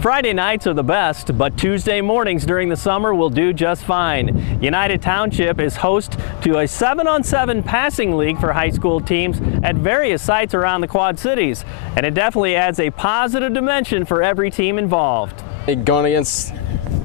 Friday nights are the best, but Tuesday mornings during the summer will do just fine. United Township is host to a 7-on-7 passing league for high school teams at various sites around the Quad Cities, and it definitely adds a positive dimension for every team involved. Going against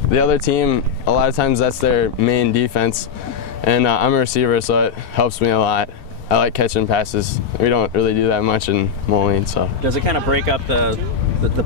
the other team, a lot of times that's their main defense, and I'm a receiver, so it helps me a lot. I like catching passes. We don't really do that much in Moline, so. Does it kind of break up the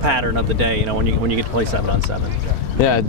pattern of the day, you know, when you get to play 7-on-7? Yeah,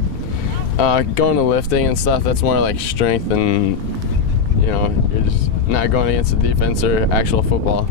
going to lifting and stuff, that's more like strength, and you know, you're just not going against the defense or actual football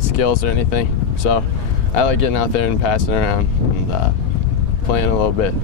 skills or anything. So I like getting out there and passing around and playing a little bit.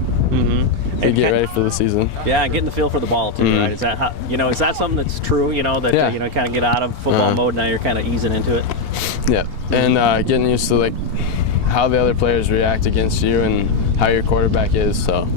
To get ready for the season. Yeah, getting the feel for the ball too, right? Is that how, is that something that's true? You know that kind of get out of football mode, now you're kind of easing into it. Yeah, and getting used to like how the other players react against you and how your quarterback is. So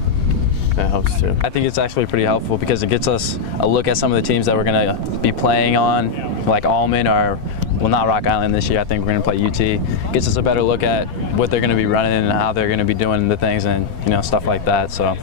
that helps too. I think it's actually pretty helpful because it gets us a look at some of the teams that we're going to be playing on, like Allman or, well, not Rock Island this year. I think we're going to play UT. Gets us a better look at what they're going to be running and how they're going to be doing the things and stuff like that. So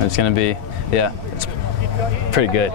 it's going to be, it's pretty good.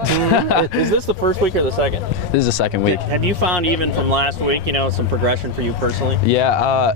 Is this the first week or the second? This is the second week. Have you found even from last week, some progression for you personally? Yeah.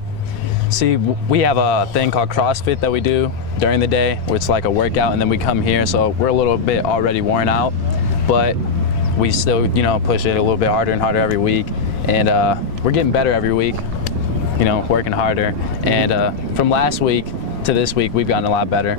See, we have a thing called CrossFit that we do during the day, where it's like a workout, and then we come here, so we're a little bit already worn out, but we still, push it a little bit harder and harder every week, and we're getting better every week, working harder. And from last week to this week, we've gotten a lot better.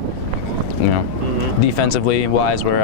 Defensively wise, we're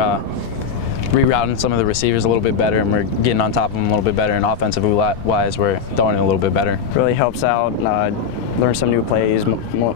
rerouting some of the receivers a little bit better, and we're getting on top of them a little bit better. And offensively wise, we're throwing it a little bit better. Really helps out. Learn some new plays,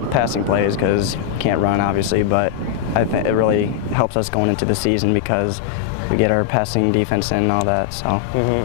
passing plays, because can't run obviously, but I think it really helps us going into the season because we get our passing defense in and all that. So.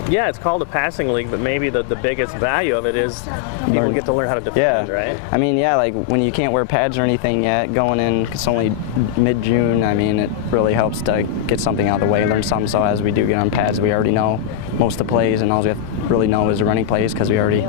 Yeah, it's called a passing league, but maybe the biggest value of it is people get to learn how to defend, right? I mean, like when you can't wear pads or anything yet, going in, it's only mid-June, I mean, it really helps to get something out of the way, learn something, so as we do get on pads, we already know most of the plays, and all we have to really know is the running plays because we already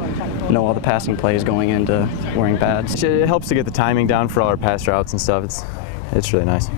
know all the passing plays going into wearing pads. It helps to get the timing down for all our pass routes and stuff. It's really nice.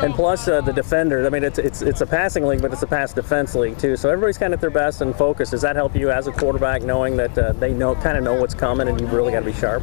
And plus the defenders, I mean, it's a passing league, but it's a pass defense league too. So everybody's kind of at their best and focused. Does that help you as a quarterback, knowing that they kind of know what's coming and you've really got to be sharp?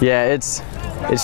Yeah, it's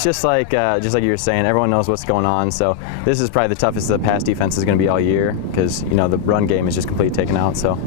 just like you were saying, everyone knows what's going on. So this is probably the toughest the pass defense is going to be all year because the run game is just completely taken out. So.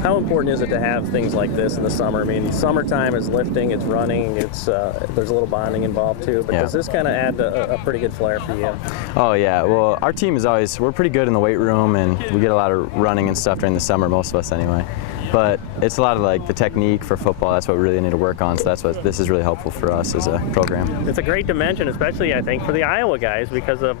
How important is it to have things like this in the summer? I mean, summertime is lifting, it's running, there's a little bonding involved too, but does this kind of add a pretty good flair for you? Oh yeah, well our team is we're pretty good in the weight room, and we get a lot of running and stuff during the summer, most of us anyway. But it's a lot of like the technique for football, that's what we really need to work on, so that's what this is really helpful for us as a program. It's a great dimension, especially I think for the Iowa guys because of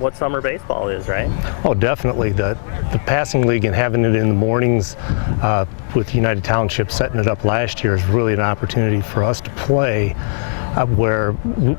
what summer baseball is, right? Oh, definitely. The passing league and having it in the mornings with United Township setting it up last year is really an opportunity for us to play where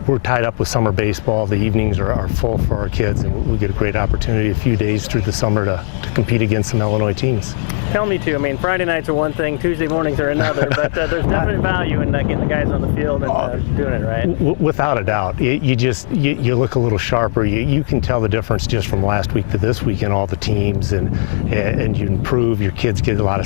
we're tied up with summer baseball. The evenings are full for our kids, and we get a great opportunity a few days through the summer to compete against some Illinois teams. Tell me too, I mean, Friday nights are one thing, Tuesday mornings are another, but there's definite value in getting the guys on the field and doing it, right? Without a doubt. You look a little sharper. You can tell the difference just from last week to this week in all the teams, and you improve. Your kids get a lot of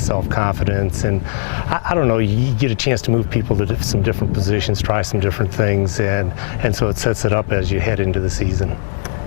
self-confidence, and I don't know, you get a chance to move people to some different positions, try some different things, and so it sets it up as you head into the season.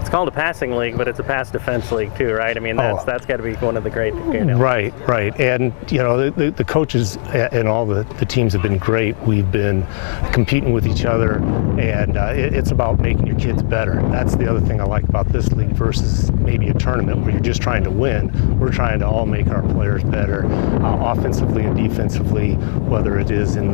It's called a passing league, but it's a pass defense league too, right? I mean, that's got to be one of the great. Right. And the coaches and all the teams have been great. We've been competing with each other, and it's about making your kids better. That's the other thing I like about this league versus maybe a tournament where you're just trying to win. We're trying to all make our players better, offensively and defensively, whether it is in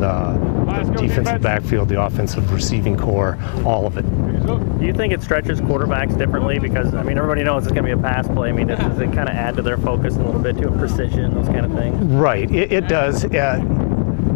the defensive backfield, the offensive receiving core, all of it. Do you think it stretches quarterbacks differently? Because, I mean, everybody knows it's going to be a pass play. I mean, does it kind of add to their focus a little bit, to a precision, those kind of things? Right. It does.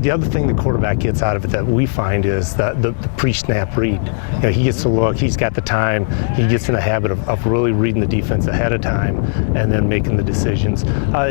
the other thing the quarterback gets out of it that we find is the pre-snap read. You know, he gets to look, he's got the time, he gets in the habit of really reading the defense ahead of time and then making the decisions.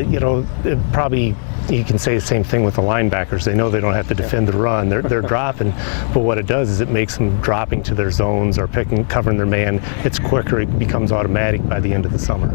You know, probably you can say the same thing with the linebackers. They know they don't have to defend the run. They're dropping, but what it does is it makes them dropping to their zones or covering their man. It's quicker. It becomes automatic by the end of the summer.